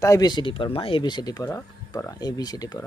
তা এবিসিডি পড় মা, এবিসিডি পড়, পড় এবিসিডি পড়।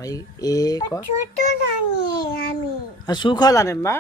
এ ক ছোট জানি আমি সুখল আনেম মা,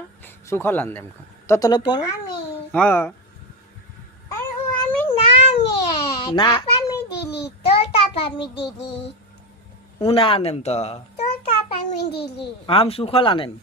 সুখল আনেম ততলে পড়। আমি হ্যাঁ আমি নানি না। আমি দিলি তো তাপ আমি দিলি উনা আনেম তো তো তাপ আমি দিলি আম সুখল আনেম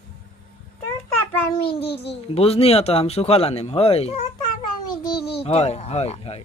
তো তাপ আমি দিলি বুঝনি হতো আম সুখল আনেম হয় তো তাপ আমি দিলি হয় হয় হয়।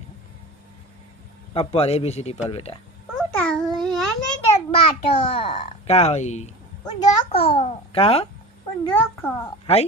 अब पढ़ एबीसीडी पढ़ बेटा। উটা হইলে দেখবা তো का हई উদকো का উদকো हाय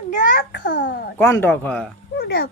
উদকো कौन डॉग है উদক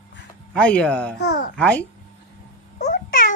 हाय हाँ। हाय উটা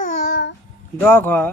डॉग है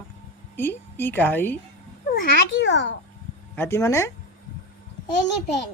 ई का हई হাজিও हाथी माने এলিফ্যান্ট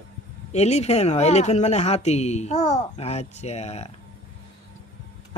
एलिफेंट है हाँ। एलिफेंट माने हाथी ও अच्छा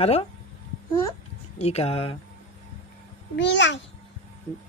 आरो হুম ई का বিলাই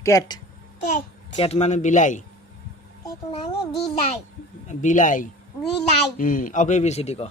कैट টেক कैट माने बिलाई টেক মানে দিলাই बिलाई বিলাই अब एबीसीडी को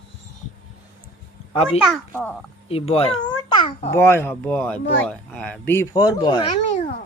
अब উটা হো ई बॉय উটা হো बॉय है बॉय Boy। बॉय हां बी फॉर बॉय আমি হো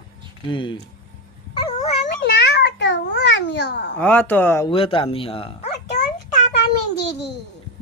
আমি না হতো আমি হো हाँ तो उहे तो आमी हाँ ও তোর তাপ আমি দিলি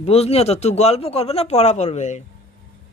বুঝনি তো তুই গল্প করবে না পড়া পড়বে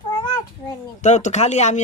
পড়াত বলি তো খালি আমি